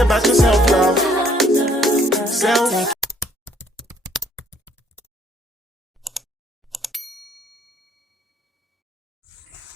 about your self-love. Self.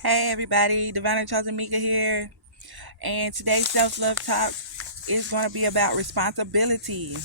Hey everybody, Divine Chosen Mika here, and today's self-love talk is going to be about responsibility.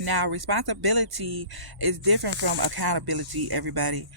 Now, responsibility is different from accountability, everybody.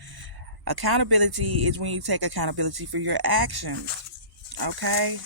Accountability is when you take accountability for your actions, okay?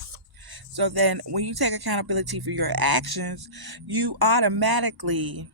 So then when you take accountability for your actions, you automatically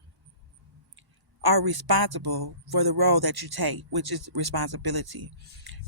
are responsible for the role that you take, which is responsibility.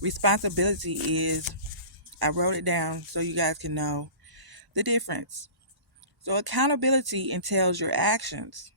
Responsibility is, I wrote it down so you guys can know the difference. So accountability entails your actions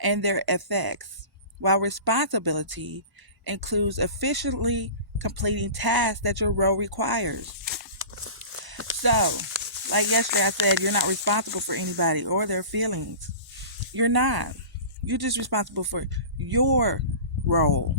and their effects, while responsibility includes efficiently completing tasks that your role requires. So, like yesterday I said, you're not responsible for anybody or their feelings. You're not. You're just responsible for your role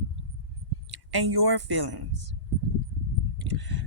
and your feelings.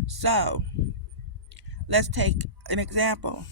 So, let's take an example.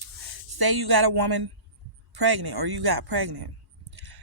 Say you got a woman pregnant or you got pregnant.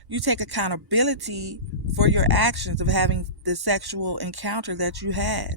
You take accountability for your actions of having the sexual encounter that you had.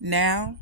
Now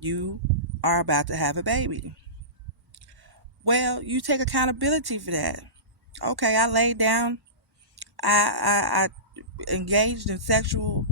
you are about to have a baby. Well, you take accountability for that. Okay, I laid down, I engaged in sexual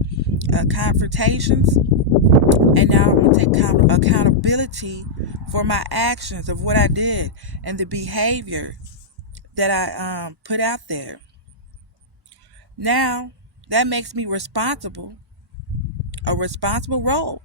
confrontations, and now I'm going to take accountability for my actions of what I did and the behavior that I put out there. Now that makes me responsible, a responsible role,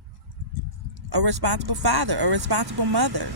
a responsible father, a responsible mother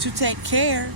to take care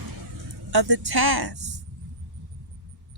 of the tasks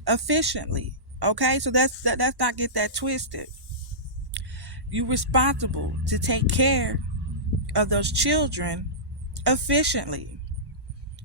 efficiently. Okay, so that's not get that twisted. You're responsible to take care of those children efficiently.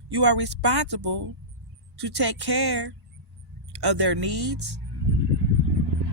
You are responsible to take care of their needs,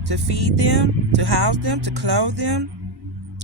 to feed them, to house them, to clothe them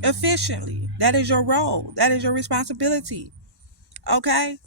efficiently. That is your role. That is your responsibility. Okay?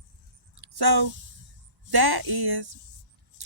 So that is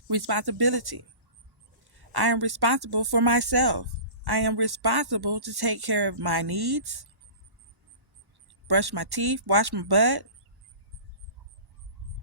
responsibility. I am responsible for myself. I am responsible to take care of my needs, brush my teeth, wash my butt,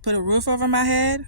put a roof over my head,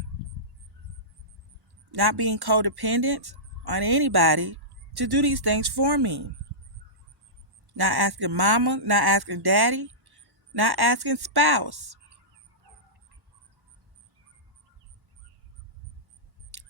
not being codependent on anybody to do these things for me. Not asking mama, not asking daddy, not asking spouse.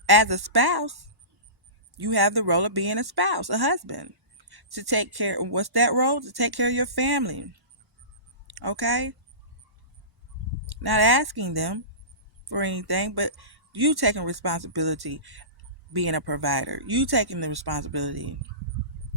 As a spouse, you have the role of being a spouse, a husband, to take care. What's that role? To take care of your family. Okay? Not asking them for anything, but you taking responsibility, being a provider. You taking the responsibility,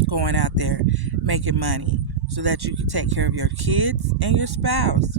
going out there, making money so that you can take care of your kids and your spouse.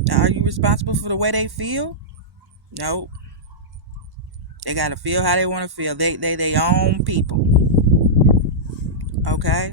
Now, are you responsible for the way they feel? Nope. They gotta feel how they want to feel. They own people. Okay?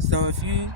So if you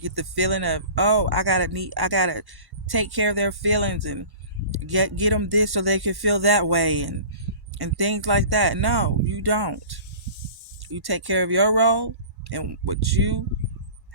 get the feeling of, oh, I gotta take care of their feelings and get them this so they can feel that way and things like that. No, you don't. You take care of your role and what you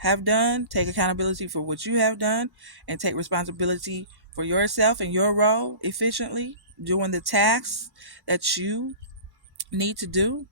have done, take accountability for what you have done, and take responsibility for yourself and your role efficiently, doing the tasks that you need to do,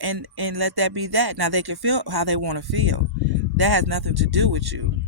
and let that be that. Now they can feel how they want to feel. That has nothing to do with you.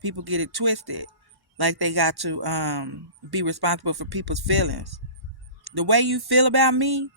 People get it twisted, like they got to be responsible for people's feelings. The way you feel about me,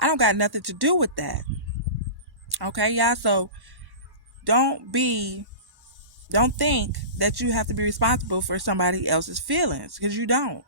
I don't got nothing to do with that. Okay, y'all. So don't be don't think that you have to be responsible for somebody else's feelings, because you don't.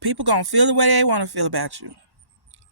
People gonna feel the way they want to feel about you.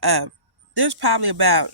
Uh, there's probably about,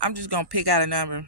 I'm just gonna pick out a number,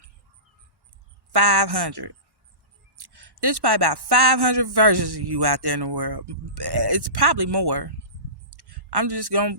500. There's probably about 500 versions of you out there in the world. It's probably more. I'm just gonna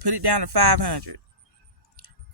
put it down to 500.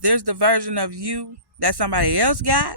There's the version of you that somebody else got,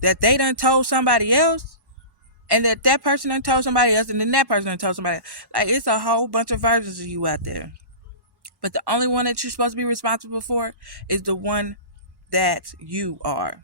that they done told somebody else, and that person done told somebody else, and then that person done told somebody else. Like, it's a whole bunch of versions of you out there. But the only one that you're supposed to be responsible for is the one that you are.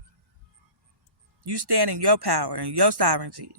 You stand in your power and your sovereignty.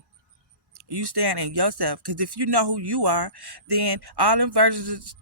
You stand in yourself. Because if you know who you are, then all them versions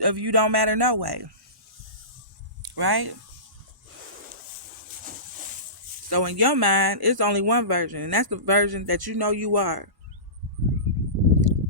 of you don't matter no way. Right? So in your mind, it's only one version, and that's the version that you know you are.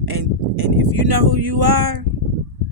And if you know who you are,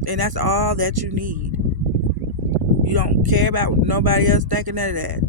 then that's all that you need. You don't care about what nobody else thinking of that.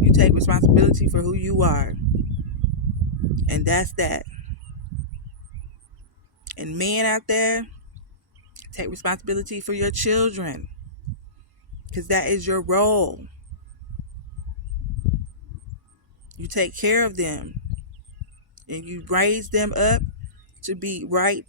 You take responsibility for who you are. And that's that. And men out there, take responsibility for your children. Because that is your role. You take care of them. And you raise them up to be right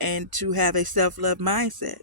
and to have a self-love mindset.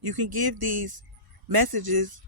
You can give these messages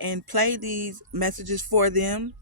and play these messages for them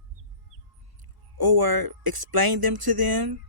or explain them to them.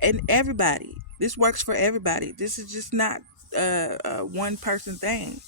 And everybody, this works for everybody. This is just not a one person thing.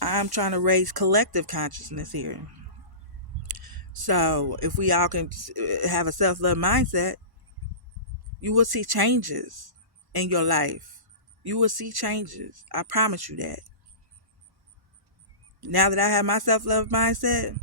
I'm trying to raise collective consciousness here. So if we all can have a self-love mindset, you will see changes in your life. You will see changes. I promise you that. Now that I have my self-love mindset,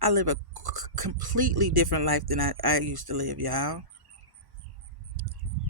I live a completely different life than I used to live, y'all.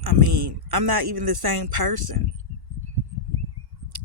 I mean, I'm not even the same person.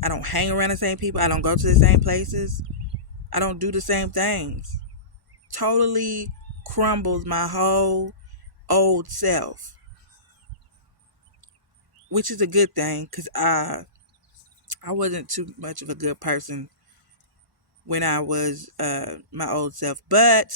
I don't hang around the same people. I don't go to the same places. I don't do the same things. Totally crumbles my whole old self, which is a good thing because I wasn't too much of a good person when I was my old self, but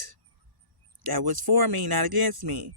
that was for me, not against me.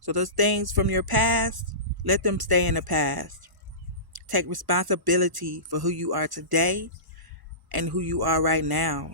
So those things from your past, let them stay in the past. Take responsibility for who you are today and who you are right now.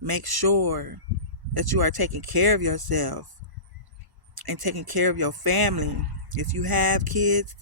Make sure that you are taking care of yourself and taking care of your family. If you have kids,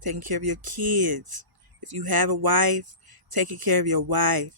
taking care of your kids. If you have a wife, taking care of your wife.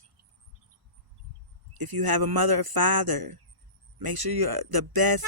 If you have a mother or father, make sure you're the best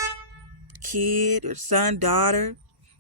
kid or son, daughter,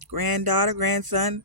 granddaughter, grandson.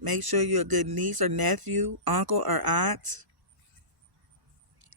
Make sure you're a good niece or nephew, uncle or aunt.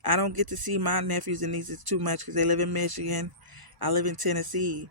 I don't get to see my nephews and nieces too much because they live in Michigan. I live in Tennessee.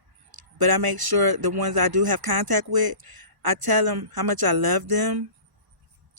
But I make sure the ones I do have contact with, I tell them how much I love them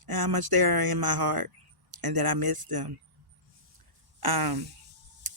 and how much they are in my heart and that I miss them.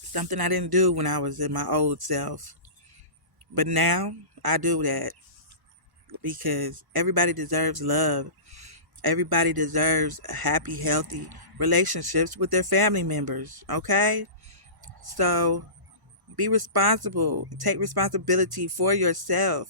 Something I didn't do when I was in my old self. But now I do that because everybody deserves love. Everybody deserves happy, healthy relationships with their family members, okay? So be responsible. Take responsibility for yourself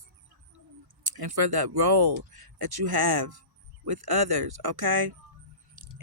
and for the role that you have with others, okay?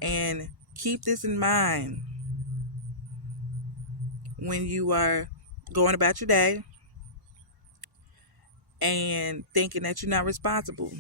And keep this in mind when you are going about your day and thinking that you're not responsible.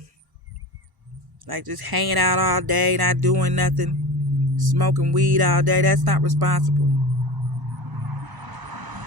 Like just hanging out all day, not doing nothing, smoking weed all day, that's not responsible.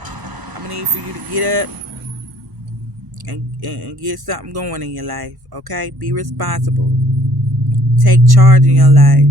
I'm gonna need for you to get up and get something going in your life, okay? Be responsible. Take charge in your life.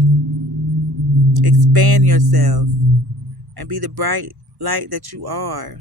Expand yourself and be the bright light that you are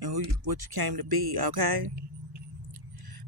and what you came to be, okay?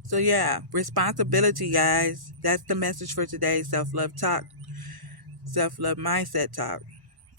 So yeah, responsibility, guys. That's the message for today's self-love talk, self-love mindset talk.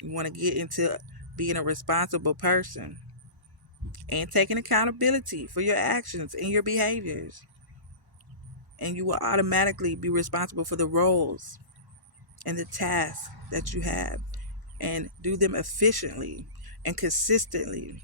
You want to get into being a responsible person and taking accountability for your actions and your behaviors. And you will automatically be responsible for the roles and the tasks that you have and do them efficiently and consistently.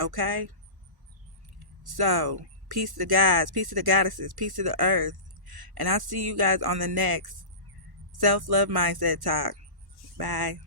Okay? So, peace to the guys, peace to the goddesses, peace to the earth. And I'll see you guys on the next Self Love Mindset Talk. Bye.